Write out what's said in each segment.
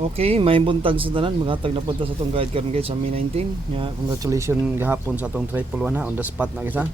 Okay, may buntag sa tanan, magatag na punta sa tong guide karon guys sa May 19. Ya, congratulations gahapon sa tong triple one ha, on the spot na guys ha.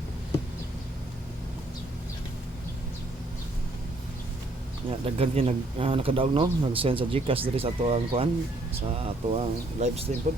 Ya, daghan kay nakadaog no, nag-send sa GCash diri sa ato ang kuan, sa ato ang live stream pod.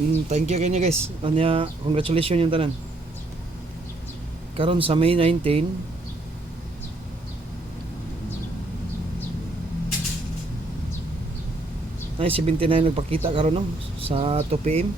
Thank you kanya guys. Kanya congratulations yung tanan. Karon sa May 19, ay 79 nagpakita karon no sa 2 PM.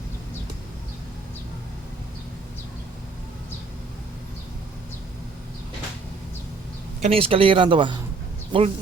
Kani eskalera to ba?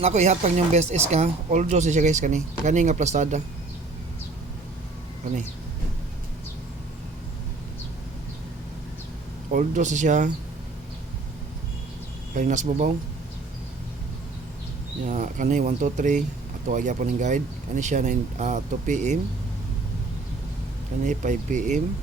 Nako ihatag yung best is ka. Although siya guys kani nga plastada. Kani. Although siya kay nas babaw. Ya kani 1 2 3 ato agya po ning guide. Kani siya 2 PM. Kani 5 PM.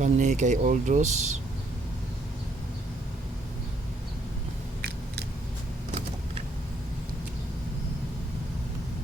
Kani kay Aldros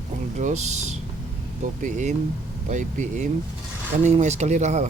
Aldros 2 PM 5 PM. Kani may eskalera ha.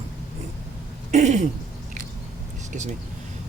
Excuse me.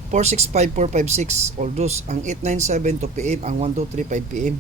465456 Aldros ang 897 2 PM ang 123 5 PM.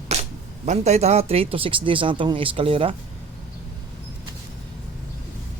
Bantay ta ha 3 to 6 days ang atong eskalera.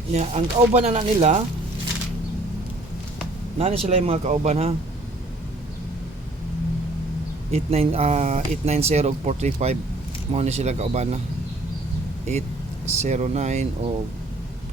Ya, ang kauban na nila nani sila yung mga kauban ha 890 og 435 mo ni sila kauban na 809 o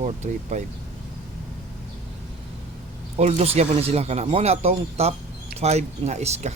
435 Aldros gyapon ni sila kana mo na atong top 5 nga iska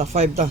top 5 ta.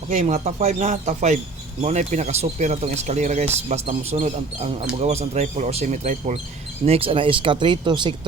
Okay, mga top 5 na, top 5 mo na yung pinaka super na tong eskalera guys, basta mosunod ang magawas ang triple or semi triple. Next ana iska 3 to 6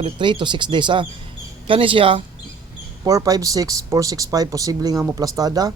days ha. Kani siya 456 465 posible nga mo plastada.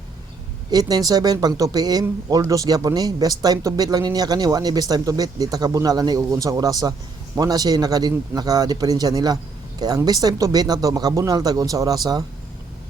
897 pang 2 PM Aldros gyapon ni, best time to beat lang niya kani, wa ni best time to beat, di ta kabunal ani ug unsang orasa. Mo na siya naka-diferensya nila. Kay ang best time to beat na to makabunal tag unsa orasa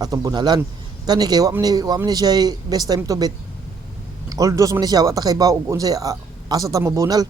atong bunalan. Kani kay wa man ni siya best time to beat. Aldros man ni siya wa ta kay baw ug unsay asa ta mabunal.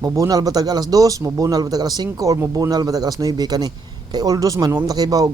Mabunal ba tag alas 2, mabunal ba tag alas 5 or mabunal ba tag alas 9 kani. Kay Aldros man wa ta kay baw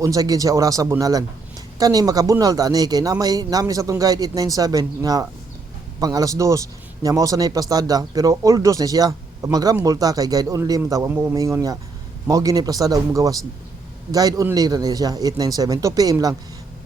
unsa gid siya orasa bunalan. Kani makabunal ta ni kay namin sa tong guide 897 nga pang alas 2 nya mao sa nay plastada pero Aldros ni siya. Magrambol ta kay guide only man ta wa mo maingon nga mao gini plastada og magawas. Guide only ra ni siya 897 2 PM lang.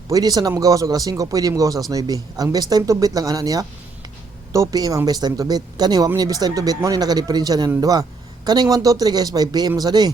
Pwede sa na magawas og alas 5, pwede magawas alas 9. Ang best time to beat lang ana niya 2 PM ang best time to beat. Kani wa man ni best time to beat mo ni naka-diferensya niyan duha. Kaning 1 2 3 guys 5 PM sa day.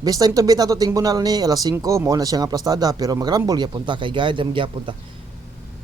Best time to beat nato ting bunal ni alas 5 mao na siya nga plastada pero magrambol gyapon ta kay guide am gyapon ta.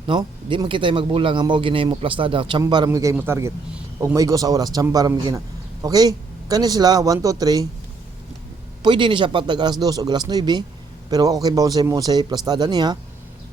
No? Di man kita magbulang nga mao ginay mo plastada, chambar mo kay mo target. Og maigo sa oras, chambar mo gina. Okay? Kani sila 1 2 3. Pwede ni siya patag alas 2 o alas 9, pero ako kay bawon sa mo sa plastada niya.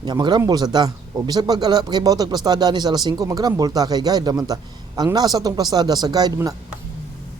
Nya magrambol sa ta. O bisag pag kay bawon tag plastada ni sa alas 5 magrambol ta kay guide naman ta. Ang nasa atong plastada sa guide mo na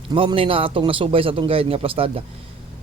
mao man na atong nasubay sa atong guide nga plastada.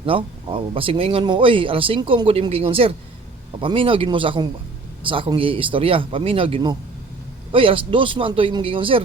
No? O basig maingon mo, oy, alas 5 mo gud imong gingon sir. O paminaw gid mo sa akong istorya. Paminaw gid mo. Oy, alas 2 man to imong gingon sir.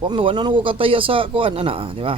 Wa mo ano ko kataya sa kuan ana, di ba?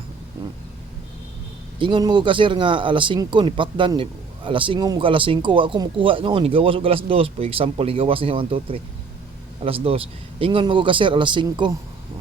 Ingon mo ka sir nga alas 5 ni patdan ni alas 5 mo ka alas 5 ako mukuha noon ni gawas og alas 2 for example ni gawas ni 1 2 3 alas 2 ingon mo ka sir alas 5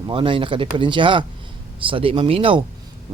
mao na naka-diferensya ha sa di maminaw.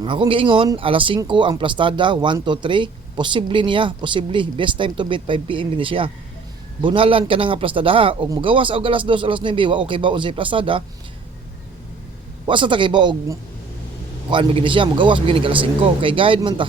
Akong giingon alas 5 ang plastada 1 2 3 posible niya posible best time to beat 5 PM din siya. Bunalan ka na nga plastada ha og mugawas og alas 2 alas 9 wa okay ba unsay plastada wa sa ta kay ba og kuan mo gini siya magawas mo gini alas 5 kay guide man ta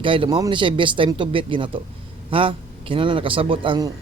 guide mo man siya best time to beat ginato ha kinala nakasabot ang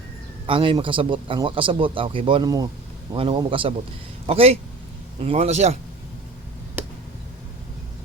angay makasabot ang wa kasabot okay ba na mo ano mo kasabot okay mo na siya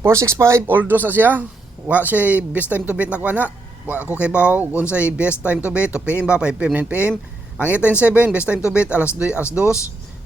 465 Aldros na siya wa siya best time to beat na kuan ha wa ako kay ba unsay best time to beat 2 PM ba 5 PM 9 PM ang 897 best time to beat alas 2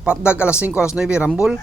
patdag alas 5 alas 9 rambol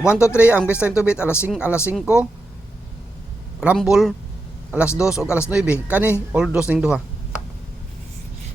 1 2 3 ang best time to beat alas 5 rambol alas 2 o alas 9 kani Aldros ning duha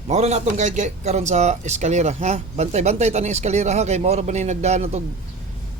Maura na tong guide karon sa eskalera ha. Bantay-bantay tani eskalera ha kay maura ba ni nagdaan na tong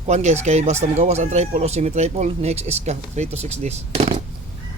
kuan guys kay basta magawas ang triple o semi triple next is ka 3 to 6 days.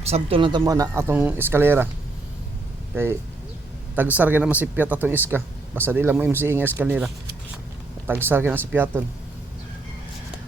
Sabto lang tamo na atong eskalera. Kay tagsar gyud na masipyat atong iska. Basta di lang mo MC nga eskalera. Tagsar gyud na sipyaton.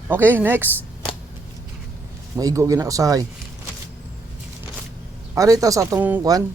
Okay, next. Maigo gyud na usahay. Arita sa atong kuan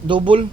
double.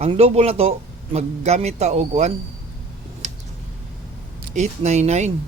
Ang double na to maggamit ta og kuan 899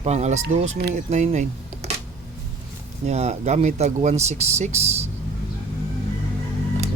pang alas 2 man 899 nya gamit tag 166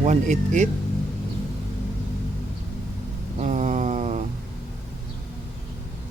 188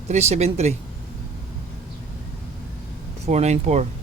373 494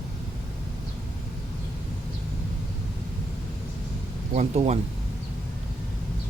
121.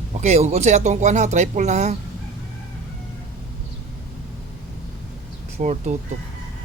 Okay, ug unsay atong kuan ha, triple na ha. 422.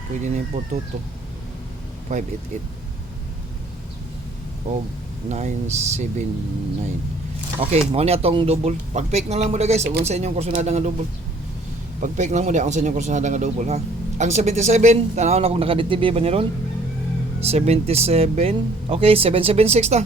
Pwede na yung 422. 588. O 979. Okay, mao ni atong double. Pag-fake na lang mo da guys, ug unsay inyong kursunada nga double. Pag-fake lang mo da unsay inyong kursunada nga double ha. Ang 77, tanaw na kung naka-DTV ba ni ron? 77. Okay, 776 ta.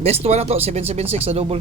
Best one na to, 776 sa double.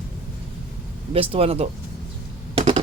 Best one na to.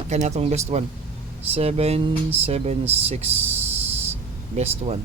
Kanya tong best one. 776 best one.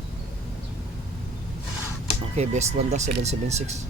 Okay, best one ta 776.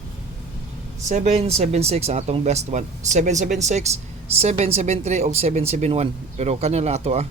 776 ang atong best one. 776, 773 og 771. Pero kanila ato ah.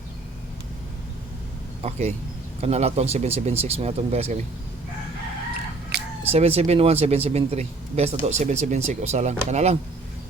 Okay. Kanila atong 776 may atong best kani. 771, 773. Best ato 776 usa lang. Kana lang.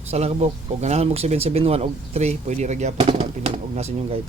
Usa lang kabuk. Kung ganahan mo 771 og 3, pwede ra gyapon mo opinion og nasin yung guide.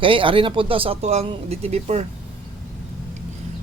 Okay, ari na punta sa ato ang DTV per.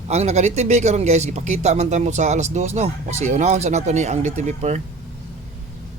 Ang naka DTV karon guys, gipakita man ta mo sa alas 2 no. Kasi unahon sa nato ni ang DTV per.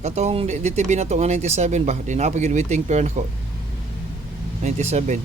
Katong DTV na to nga 97 ba? Di na pa gid waiting pair nako. 97.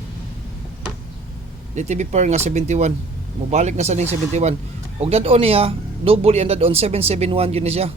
DTV per nga 71. Mobalik na sa ning 71. Og dadon niya, double yan dadon 771 yun na siya.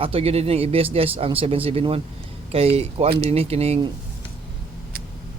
Ato yun din yung i-best guys ang 771 kay kuan din ni kining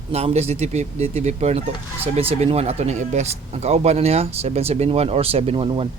naamdes DTV per na to 771 ato ning i-best. Ang kauban na niya 771 or 711.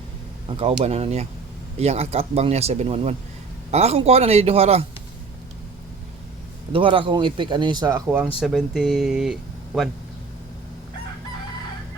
Ang kauban na niya. Iyang akatbang niya 711. Ang akong kuan na duhara. Duhara akong i-pick ani sa ako ang 71.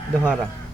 Duhara.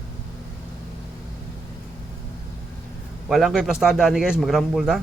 Walang ko'y plastada ni guys, magrambol ta.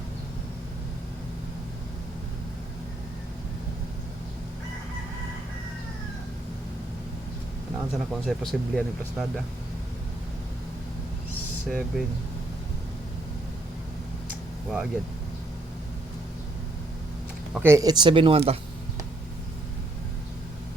Anaan sana kung sa'yo posible yan yung plastada. 7. Wow, again. Okay, 871 ta.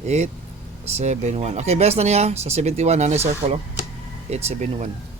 871. Okay, best na niya sa 71 na circle oh. 871.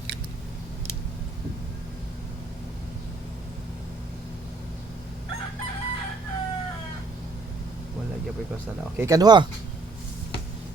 Okay, kaduha.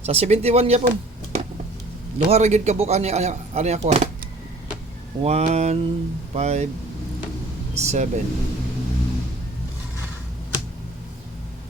Sa 71 gyapon. Duha ra gyud kabuk ani ako. 1 5 7.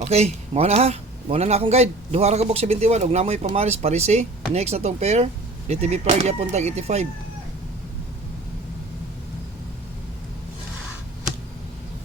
Okay, mao na ha. Mao na akong guide. Duha ra kabuk 71 ug namoy pamaris parisi. Next na tong pair, DTV pair gyapon tag 85.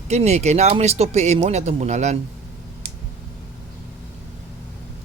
Kini kay naa man is 2 PM mo ni atong bunalan.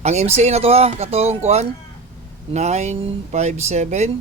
Ang MCA na to ha, katong kuan 957.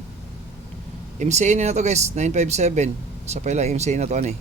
MCA na to guys, 957. Sa pala MCA na to ani.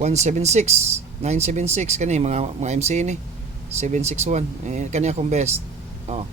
176, 976 kani mga MCA ni. 761. Kani akong best. Oh.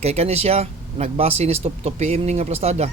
Kay kani siya nagbase ni stop to PM ni nga plastada.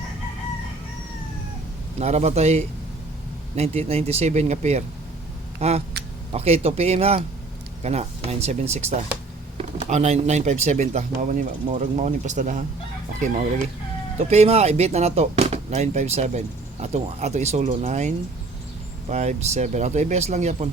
Nara ba tay 97 nga pair. Ha? Okay, to PM ha. Kana 976 ta. 957 ta. Mao ni plastada ha. Okay, mao lagi. To PM ha, i-beat na nato. 957. Ato isolo 957. Ato i-best lang yapon.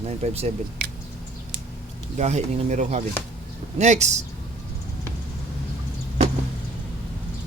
957. Gahi ni numero habi. Next.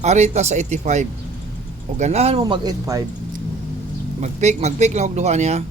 Arita sa 85. O ganahan mo mag 85. Mag-pick lang og duha niya.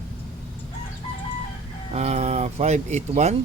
581.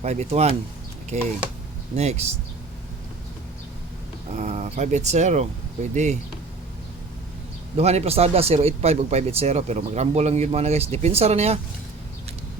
581. Okay. Next. 580. Pwede. Duha ni plastada 085 ug 580 pero magrambo lang yun mga guys. Depensa ra niya.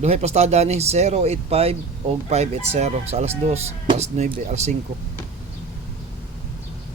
Duha plastada ni 085 ug 580 sa alas 2, alas 9, alas 5.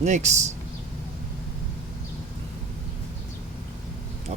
Next.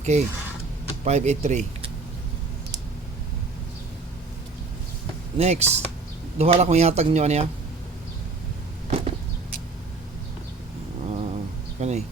Okay. 583. Next. Duha ra kong ihatag nyo niya. Kani.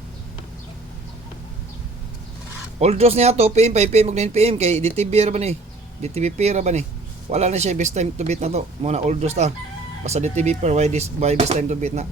All draws niya to, PM, 5PM ug 9PM kay DTB ra ba ni? DTB ra ba ni? Wala na siya best time to beat na to. Muna all draws ta. Basta DTB per why best time to beat na.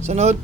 Sunod.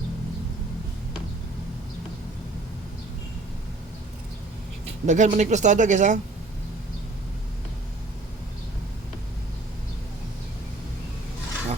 Daghan man ni plastada guys ha.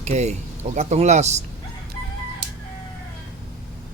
Okay, og atong last.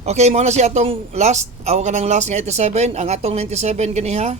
Okay, mo na si atong last, aw kanang last nga 87, ang atong 97 gani ha.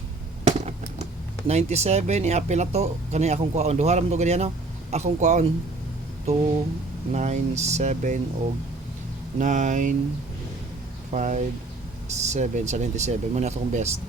97 i-apil na to kani akong kuhaon duha ra man to gani no. Akong kuhaon 297 og 957 sa 97 mo na atong best.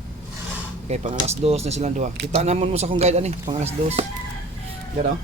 Okay, pang alas 2 na silang duha. Kita namon mo sa akong guide ani, pang alas 2. Gano?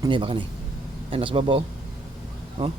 Hindi ba kani? Ay nas babo. Oh.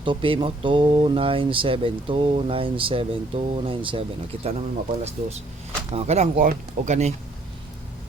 2PM mo 297 297 297. Kita naman mo pang alas 2. Kanang kuhaon og kani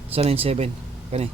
sa 97 kani.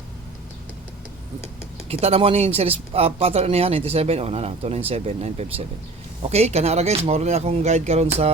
Kita na mo ni series pattern niya 97 oh na 297 957. Okay, kana ra guys, mao na akong guide karon sa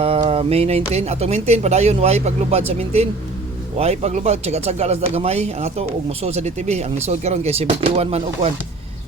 May 19. Atong maintain padayon way paglubad sa maintain. Way paglubad tsaga-tsaga lang sa gamay ang ato og musod sa DTB. Ang lisod karon kay 71 man og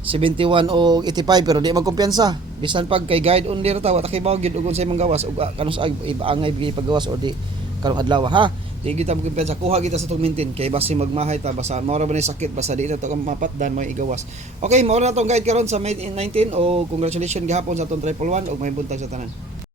71 o 85 pero di magkumpiyansa. Bisan pag kay guide only ra ta wa ta kay bawg gyud ugon sa imong gawas ug kanus ibaangay bigay paggawas o di karong adlaw ha. Di kita magkumpiyansa kuha kita sa tugmintin kay basi magmahay ta basa mao ra ba ni sakit basa di na to mapatdan may igawas. Okay, mao na tong guide karon sa May 19 o congratulations gihapon sa atong 111 ug may buntag sa tanan.